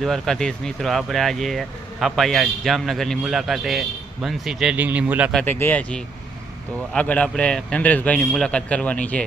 દ્વારકાધીશ મિત્રો, આપણે આજે હાપાયા જામનગરની મુલાકાતે બંસી ટ્રેડિંગની મુલાકાતે ગયા છીએ. તો આગળ આપણે ચંદ્રેશભાઈની મુલાકાત કરવાની છે.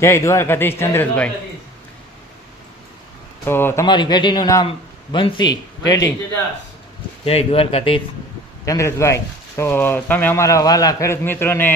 જય દ્વારકાધીશ ચંદ્રેશભાઈ. તો તમારી પેઢીનું નામ બંસી ટ્રેડિંગ. જય દ્વારકાધીશ ચંદ્રેશભાઈ. તો તમે અમારા વાલા ખેડૂત મિત્રોને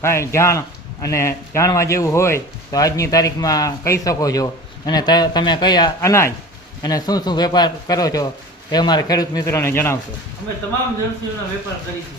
કાંઈ જાણ અને જાણવા જેવું હોય તો આજની તારીખમાં કહી શકો છો, અને તમે કયા અનાજ અને શું શું વેપાર કરો છો તે અમારા ખેડૂત મિત્રોને જણાવશો. અમે તમામ જણસીઓનો વેપાર કરીશું.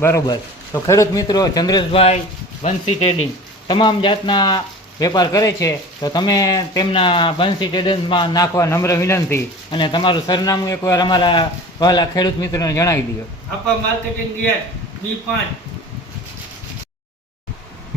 બરોબર. તો ખેડૂત મિત્રો, ચંદ્રેશભાઈ બંસી ટ્રેડિંગ તમામ જાતના વેપાર કરે છે. તો તમે તેમના બંસી ટ્રેડિંગમાં નાખવા નમ્ર વિનંતી, અને તમારું સરનામું એકવાર અમારા વાલા ખેડૂત મિત્રોને જણાવી દો. આપા માર્કેટિંગ યાર્ડ B5.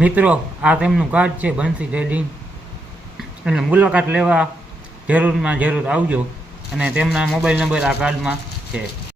મિત્રો, આ તેમનું કાર્ડ છે બંસી ટ્રેડિંગ, અને મુલાકાત લેવા જરૂરમાં જરૂર આવજો, અને તેમના મોબાઈલ નંબર આ કાર્ડમાં છે.